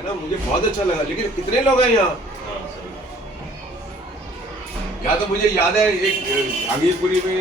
है ना, मुझे बहुत अच्छा लगा। लेकिन कितने लोग हैं यहाँ? या तो मुझे याद है एक जहांगीरपुरी में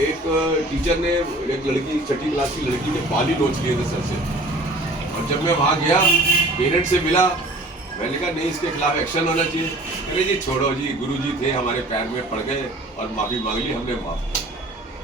एक टीचर ने एक लड़की, छठी क्लास की लड़की के बाल ही नोच लिए थे सर से। और जब मैं वहाँ गया, पेरेंट से मिला, मैंने कहा नहीं, इसके खिलाफ एक्शन होना चाहिए। कहते जी छोड़ो जी, गुरुजी थे, हमारे पैर में पड़ गए और माफी मांग ली, हमने माफ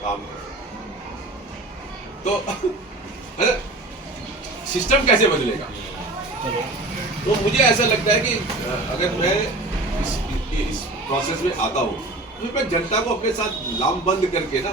काम। तो सिस्टम कैसे बदलेगा? तो मुझे ऐसा लगता है कि अगर मैं इस प्रोसेस में आता हूँ तो मैं जनता को अपने साथ लामबंद करके ना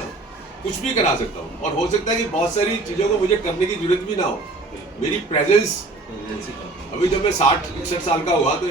कुछ भी करा सकता हूँ। और हो सकता है कि बहुत सारी चीज़ों को मुझे करने की जरूरत भी ना हो। मेरी प्रेजेंस, अभी जब मैं 60-61 साल का हुआ तो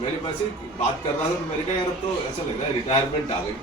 मेरे पास ही बात कर रहा था, तो मैंने कहा यार अब तो ऐसा लग रहा है रिटायरमेंट आ गई।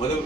मतलब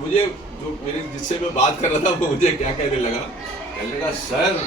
मुझे जो मेरे जिससे मैं बात कर रहा था वो मुझे क्या कहने लगा, सर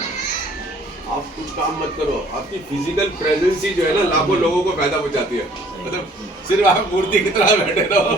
आप कुछ काम मत करो, आपकी फिजिकल प्रेजेंस ही जो है ना लाखों लोगों को फायदा पहुंचाती है। मतलब सिर्फ आप मूर्ति की तरह बैठे रहो।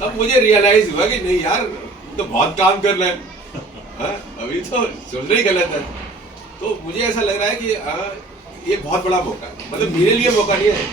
तब मुझे रियलाइज हुआ कि नहीं यार, तो बहुत काम कर रहे हैं, अभी तो सोचना ही गलत है। तो मुझे ऐसा लग रहा है कि ये बहुत बड़ा मौका है। मतलब मेरे लिए मौका नहीं है,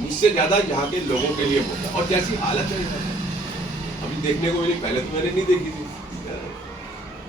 मुझसे ज्यादा यहाँ के लोगों के लिए मौका। और जैसी हालत है अभी देखने को मिली, पहले तो मैंने नहीं देखी थी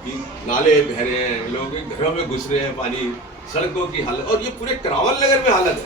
कि नाले बह रहे हैं, लोगों के घरों में घुस रहे हैं पानी, सड़कों की हालत, और ये पूरे करावल नगर में हालत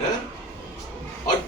है। और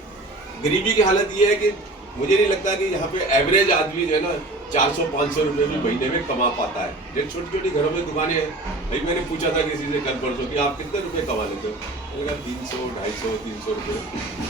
गरीबी की हालत ये है कि मुझे नहीं लगता कि यहाँ पे एवरेज आदमी जो है ना 400-500 रुपए भी महीने में कमा पाता है। जो छोटी छोटी घरों में दुकानें हैं, भाई मैंने पूछा था किसी से कल परसों कि आप कितने रुपए कमा लेते हो? मैंने कहा 300, 250, 300 रुपये।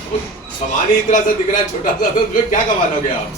तो सामान ही इतना सा दिख रहा है छोटा सा, तो उसमें क्या कमा लोगे आप?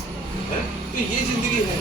तो ये जिंदगी है।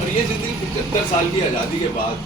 और ये जिंदगी 75 साल की आज़ादी के बाद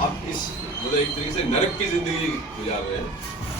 आप इस मतलब एक तरीके से नरक की जिंदगी गुजार रहे हैं।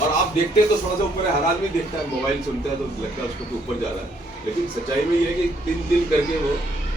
और आप देखते हैं तो थोड़ा सा ऊपर है, हर आदमी देखता है, मोबाइल सुनता है तो लगता है उसको तो ऊपर जा रहा है, लेकिन सच्चाई में ये है कि दिन करके वो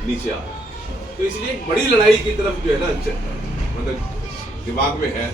नीचे आ रहा है। तो इसलिए एक बड़ी लड़ाई की तरफ जो है ना मतलब दिमाग में है,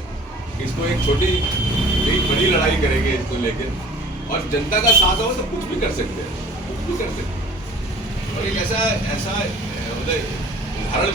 इसको एक छोटी एक बड़ी लड़ाई करेंगे इसको लेकर, और जनता का साथ हो तो कुछ भी कर सकते हैं, कुछ भी कर सकते हैं। और एक ऐसा मतलब उदाहरण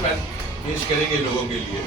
पेश करेंगे लोगों के लिए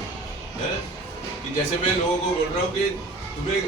कि जैसे मैं लोगों को बोल रहा हूँ कि तुम्हें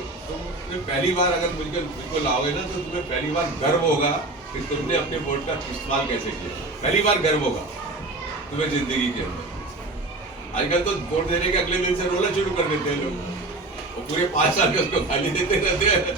पहली बार अगर मुझको लाओगे ना तो तुम्हें पहली बार गर्व होगा कि तुमने अपने वोट का इस्तेमाल कैसे किया। पहली बार गर्व होगा तुम्हें जिंदगी के अंदर। आजकल तो वोट देने के अगले दिन से रोना शुरू कर देते हैं लोग, वो पूरे 5 साल के उसको खाली देते रहते हैं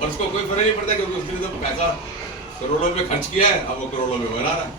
और उसको कोई फर्क नहीं पड़ता, क्योंकि उसने तो पैसा करोड़ों में खर्च किया है, अब वो करोड़ों में बना रहा है।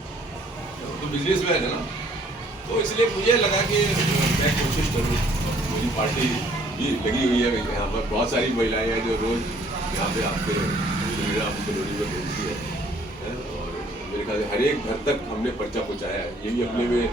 तो बिजनेस में है ना, तो इसलिए मुझे लगा कि मैं कोशिश करूँ। मेरी पार्टी भी लगी हुई है, यहाँ पर बहुत सारी महिलाएं हैं जो रोज यहाँ पे आपके कलोनी में घूमती है, और मेरे ख्याल से हर एक घर तक हमने पर्चा पहुँचाया है, ये भी अपने में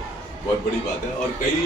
बहुत बड़ी बात है। और कई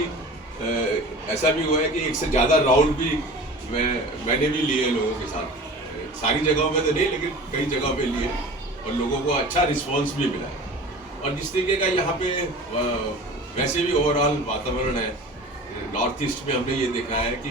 ऐसा भी हुआ है कि एक से ज़्यादा राउंड भी मैंने भी लिए लोगों के साथ, सारी जगहों में तो नहीं लेकिन कई जगहों पे लिए, और लोगों को अच्छा रिस्पॉन्स भी मिला है। और जिस तरीके का यहाँ पे वैसे भी ओवरऑल वातावरण है, नॉर्थ ईस्ट में हमने ये देखा है कि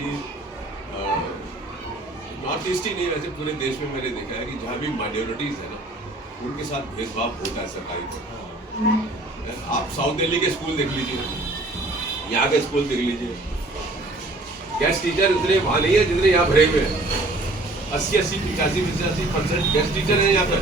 नॉर्थ ईस्ट ही नहीं वैसे पूरे देश में मैंने देखा है कि जहाँ भी माइनॉरिटीज़ है ना उनके साथ भेदभाव होता है सरकारी पर। आप साउथ दिल्ली के स्कूल देख लीजिए, यहाँ के स्कूल देख लीजिए, गेस्ट टीचर उतने वहाँ नहीं है जितने यहाँ भरे हुए हैं। 80-80, 85-85% गेस्ट टीचर हैं यहाँ पर।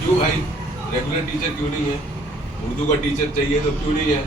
क्यों भाई, रेगुलर टीचर क्यों नहीं है? उर्दू का टीचर चाहिए तो क्यों नहीं है?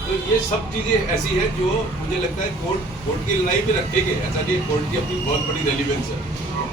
तो ये सब चीज़ें ऐसी हैं जो मुझे लगता है कोर्ट की लड़ाई में रखेंगे। ऐसा नहीं, कोर्ट की अपनी बहुत बड़ी रेलिवेंस है।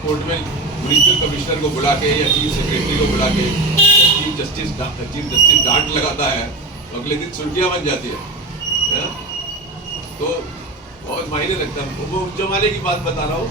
कोर्ट में म्युनिसिपल कमिश्नर को बुला के या चीफ सेक्रेटरी को बुला के चीफ जस्टिस डांट लगाता है तो अगले दिन सुर्खियाँ बन जाती है। तो बहुत मायने रखता है। वो जमाने की बात बता रहा हूँ,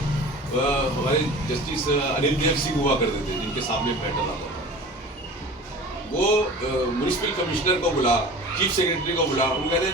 हमारे जस्टिस अनिल देव सिंह हुआ करते थे जिनके सामने पैटर्न आता था। वो म्युनिसिपल कमिश्नर को बुला, चीफ सेक्रेटरी को बुला, उनको कहते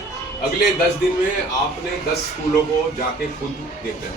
अगले 10 दिन में आपने 10 स्कूलों को जाके खुद देखना है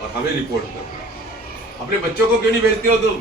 और हमें रिपोर्ट करना। अपने बच्चों को क्यों नहीं भेजते हो तुम?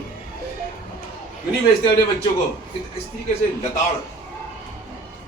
क्यों नहीं भेजते अपने बच्चों को? इस तरीके से लताड़।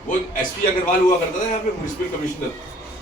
वो एसपी अग्रवाल हुआ करता था यहाँ पे, म्युनिसिपल कमिश्नर,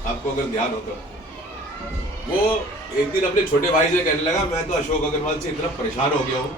आपको अगर ध्यान होता। वो एक दिन अपने छोटे भाई से कहने लगा, मैं तो अशोक अग्रवाल से इतना परेशान हो गया हूँ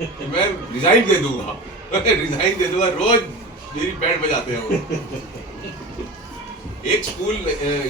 कि मैं रिजाइन दे दूंगा। रिजाइन दे दूंगा, रोज मेरी बैंड बजाते हैं वो। एक स्कूल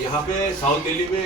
यहाँ पे साउथ दिल्ली में